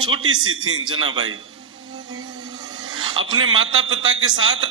छोटी सी थी जनाबाई, अपने माता पिता के साथ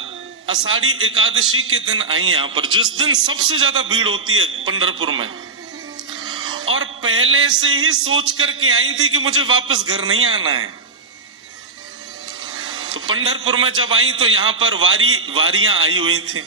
आषाढ़ी एकादशी के दिन आई यहाँ पर, जिस दिन सबसे ज्यादा भीड़ होती है पंढरपुर में, और पहले से ही सोच करके आई थी कि मुझे वापस घर नहीं आना है। तो पंढरपुर में जब आई तो यहाँ पर वारियां आई हुई थी,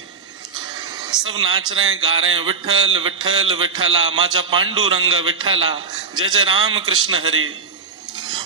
सब नाच रहे हैं, गा रहे हैं, विठल विठल विठला, माजा पांडुरंग विठला, जय जय राम कृष्ण हरि।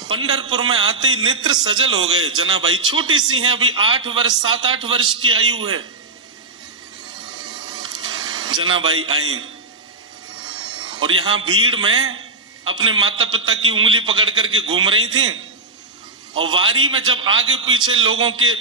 पंढरपुर में आते ही नेत्र सजल हो गए। जनाबाई छोटी सी हैं, अभी 7-8 वर्ष की आयु है। जनाबाई आई और यहाँ भीड़ में अपने माता पिता की उंगली पकड़ करके घूम रही थी, और वारी में जब आगे पीछे लोगों के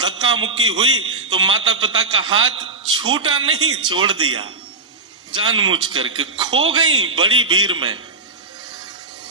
धक्का मुक्की हुई तो माता पिता का हाथ छूटा नहीं, छोड़ दिया जानबूझ करके। खो गई बड़ी भीड़ में।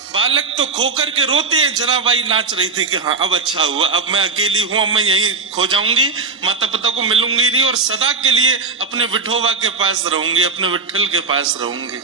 बालक तो खो करके रोते हैं, जनाबाई नाच रही थी कि हाँ अब अच्छा हुआ, अब मैं अकेली हूं, अब मैं यहीं खो जाऊंगी, माता पिता को मिलूंगी नहीं, और सदा के लिए अपने विठोबा के पास रहूंगी, अपने विठल के पास रहूंगी।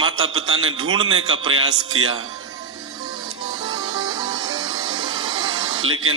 माता पिता ने ढूंढने का प्रयास किया, लेकिन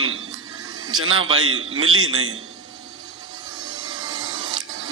जनाबाई मिली नहीं।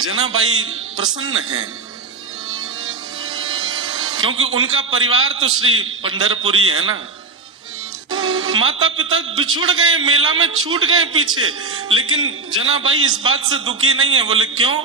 जनाबाई प्रसन्न है, क्योंकि उनका परिवार तो श्री पंढरपुरी है ना। माता पिता बिछुड़ गए, मेला में छूट गए पीछे, लेकिन जनाबाई इस बात से दुखी नहीं है। बोले क्यों?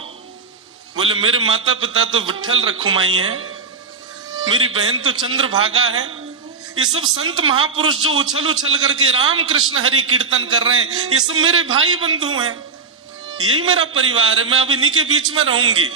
बोले मेरे माता पिता तो विठल रखुमाई है, मेरी बहन तो चंद्रभागा है। ये सब संत महापुरुष जो उछल उछल करके राम कृष्ण हरि कीर्तन कर रहे हैं, ये सब मेरे भाई बंधु हैं, यही मेरा परिवार है, मैं अब इन्हीं के बीच में रहूंगी।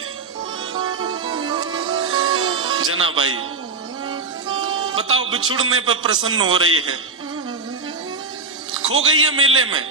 जनाबाई बताओ, बिछुड़ने पर प्रसन्न हो रही है, खो गई है मेले में,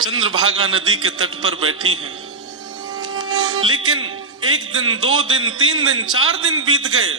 चंद्रभागा नदी के तट पर बैठी हैं। लेकिन 1 दिन 2 दिन 3 दिन 4 दिन बीत गए।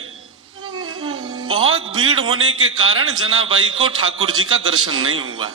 बहुत भीड़ होने के कारण जनाबाई को ठाकुर जी का दर्शन नहीं हुआ।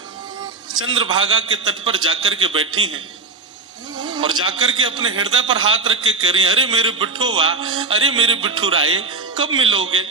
चंद्रभागा के तट पर जाकर के बैठी हैं और जाकर के अपने हृदय पर हाथ रख के कह रही हैं, अरे मेरे बिट्ठूवा, अरे मेरे बिट्ठू राय, कब मिलोगे?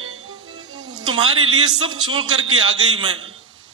तुम्हारे लिए सब छोड़ करके आ गई मैं।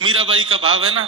मीराबाई का भाव है ना,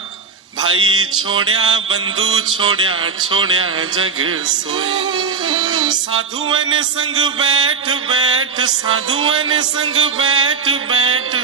भाई छोड़िया बंधु छोड़िया, छोड़िया जग सोए, साधुअन संग बैठ बैठ, साधुअन संग बैठ बैठ,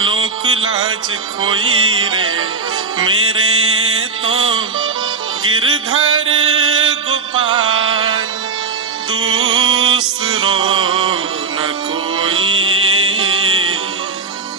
लोक लाज खोई रे, मेरे तो गिरधर गोपाल, दूसरो न कोई,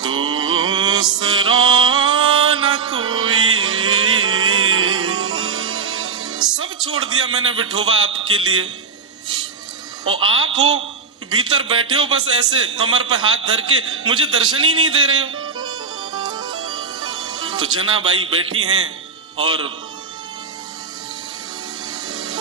दूसरो न कोई। सब छोड़ दिया मैंने विठोबा आपके लिए, और आप हो भीतर बैठे हो बस ऐसे कमर पे हाथ धर के, मुझे दर्शन ही नहीं दे रहे हो। तो जनाबाई बैठी हैं और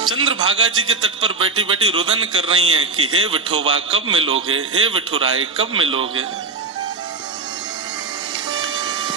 चंद्रभागा जी के तट पर बैठी बैठी रुदन कर रही हैं कि हे विठोबा कब मिलोगे, हे विठुराय कब मिलोगे।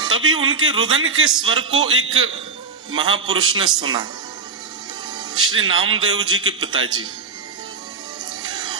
तभी उनके रुदन के स्वर को एक महापुरुष ने सुना, श्री नामदेव जी के पिताजी।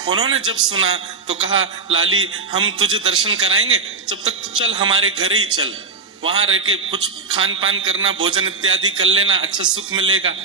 उन्होंने जब सुना तो कहा, लाली हम तुझे दर्शन कराएंगे, जब तक तो चल हमारे घर ही चल, वहां रह के कुछ खान पान करना, भोजन इत्यादि कर लेना, अच्छा सुख मिलेगा।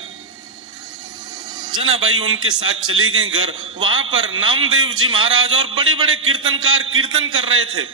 जनाबाई उनके साथ चली गई घर। वहां पर नामदेव जी महाराज और बड़े बड़े कीर्तनकार कीर्तन कर रहे थे।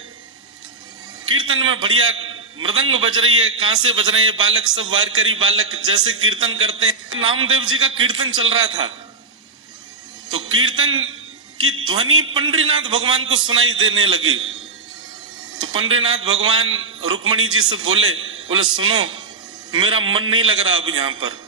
कीर्तन में बढ़िया मृदंग बज रही है, कांसे बज रहे हैं, बालक सब वारकरी बालक जैसे कीर्तन करते हैं, नामदेव जी का कीर्तन चल रहा था। तो कीर्तन की ध्वनि पंडरीनाथ भगवान को सुनाई देने लगी। तो पंडरीनाथ भगवान रुक्मणी जी से बोले सुनो मेरा मन नहीं लग रहा अब यहाँ पर।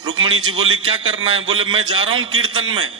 रुक्मणी जी बोली क्या करना है? बोले मैं जा रहा हूं कीर्तन में।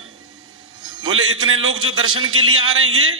बोले इतने लोग जो दर्शन के लिए आ रहे हैं ये?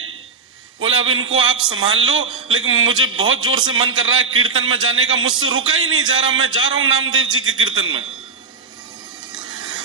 बोले अब इनको आप संभाल लो, लेकिन मुझे बहुत जोर से मन कर रहा है कीर्तन में जाने का, मुझसे रुका ही नहीं जा रहा, मैं जा रहा हूं नामदेव जी के कीर्तन में।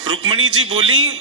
रुक्मणी जी बोली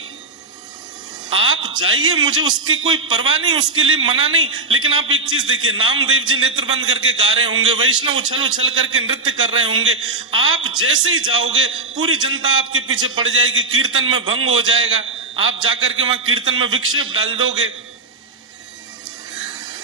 आप जाइए, मुझे उसकी कोई परवाह नहीं, उसके लिए मना नहीं, लेकिन आप एक चीज देखिए, नामदेव जी नेत्र बंद करके गा रहे होंगे, वैष्णव उछल उछल करके नृत्य कर रहे होंगे, आप जैसे ही जाओगे पूरी जनता आपके पीछे पड़ जाएगी, कीर्तन में भंग हो जाएगा, आप जाकर के वहां कीर्तन में विक्षेप डाल दोगे।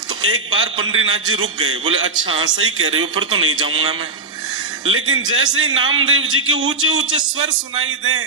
तो एक बार पंडरीनाथ जी रुक गए, बोले अच्छा हाँ सही कह रहे हो, फिर तो नहीं जाऊंगा मैं। लेकिन जैसे ही नामदेव जी के ऊंचे ऊंचे स्वर सुनाई दे,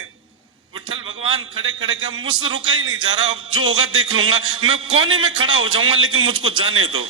विठल भगवान खड़े खड़े के मुझसे रुका ही नहीं जा रहा, अब जो होगा देख लूंगा, मैं कोने में खड़ा हो जाऊंगा लेकिन मुझको जाने दो।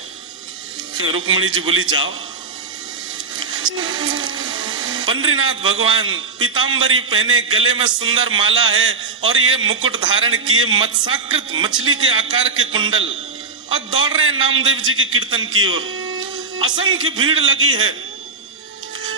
रुक्मिणी जी बोली जाओ। पंडरीनाथ भगवान पीतांबरी पहने, गले में सुंदर माला है और ये मुकुट धारण किए, मत्स्याकृत मछली के आकार के कुंडल, और दौड़ रहे हैं नामदेव जी के कीर्तन की ओर। असंख्य भीड़ लगी है।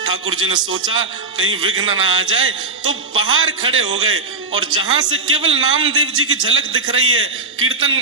ठाकुर जी ने सोचा कहीं विघ्न ना आ जाए, तो बाहर खड़े हो गए और जहां से केवल नामदेव जी की झलक दिख रही है, कीर्तन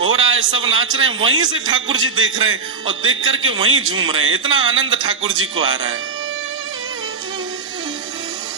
हो रहा है, सब नाच रहे हैं, वहीं से ठाकुर जी देख रहे हैं और देख करके वहीं झूम रहे हैं। इतना आनंद ठाकुर जी को आ रहा है।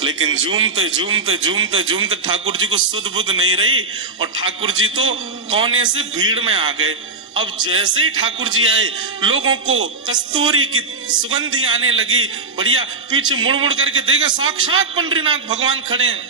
लेकिन झूमते झूमते झूमते झूमते ठाकुर जी को सुध बुध नहीं रही और ठाकुर जी तो कोने से भीड़ में आ गए। अब जैसे ही ठाकुर जी आए, लोगों को कस्तूरी की सुगंधी आने लगी, बढ़िया। पीछे मुड़ मुड़ करके देखा, साक्षात पंडरीनाथ भगवान खड़े हैं।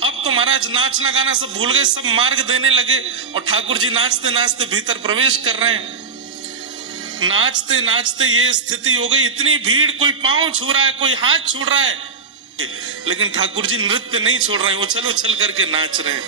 अब तो महाराज नाचना गाना सब भूल गए, सब मार्ग देने लगे और ठाकुर जी नाचते नाचते भीतर प्रवेश कर रहे हैं। नाचते नाचते ये स्थिति हो गई, इतनी भीड़, कोई पांव छू रहा है, कोई हाथ छू रहा है, लेकिन ठाकुर जी नृत्य नहीं छोड़ रहे हैं, उछल उछल करके नाच रहे हैं।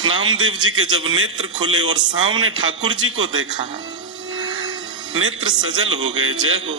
नामदेव जी के जब नेत्र खुले और सामने ठाकुर जी को देखा, नेत्र सजल हो गए। जय हो।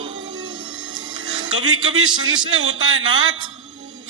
कभी कभी संशय होता है, नाथ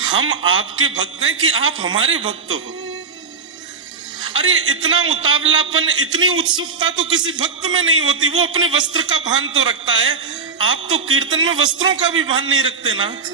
हम आपके भक्त हैं कि आप हमारे भक्त हो। अरे इतना उतावलापन, इतनी उत्सुकता तो किसी भक्त में नहीं होती। वो अपने वस्त्र का भान तो रखता है, आप तो कीर्तन में वस्त्रों का भी भान नहीं रखते नाथ।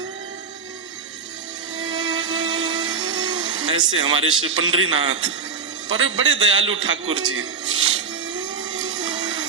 ऐसे हमारे श्री पंडरीनाथ पर बड़े दयालु ठाकुर जी।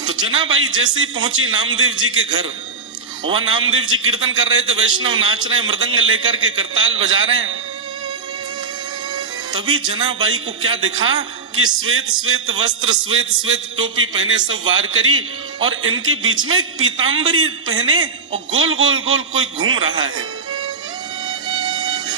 तो जनाबाई जैसे ही पहुंची नामदेव जी के घर, वह नामदेव जी कीर्तन कर रहे थे, वैष्णव नाच रहे हैं, मृदंग लेकर के करताल बजा रहे हैं। तभी जनाबाई को क्या दिखा कि श्वेत श्वेत वस्त्र, श्वेत श्वेत टोपी पहने सब वारकरी, और इनके बीच में एक पीतांबरी पहने और गोल गोल गोल कोई घूम रहा है।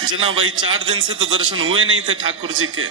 जनाबाई 4 दिन से तो दर्शन हुए नहीं थे ठाकुर जी के।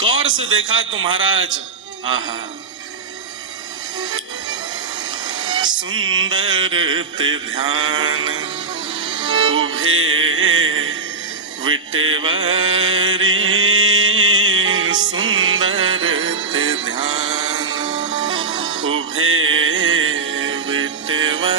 गौर से देखा तो महाराज, आहा सुंदर ते ध्यान उभे विटेवरी, सुंदर ते ध्यान उभे विटेवरी।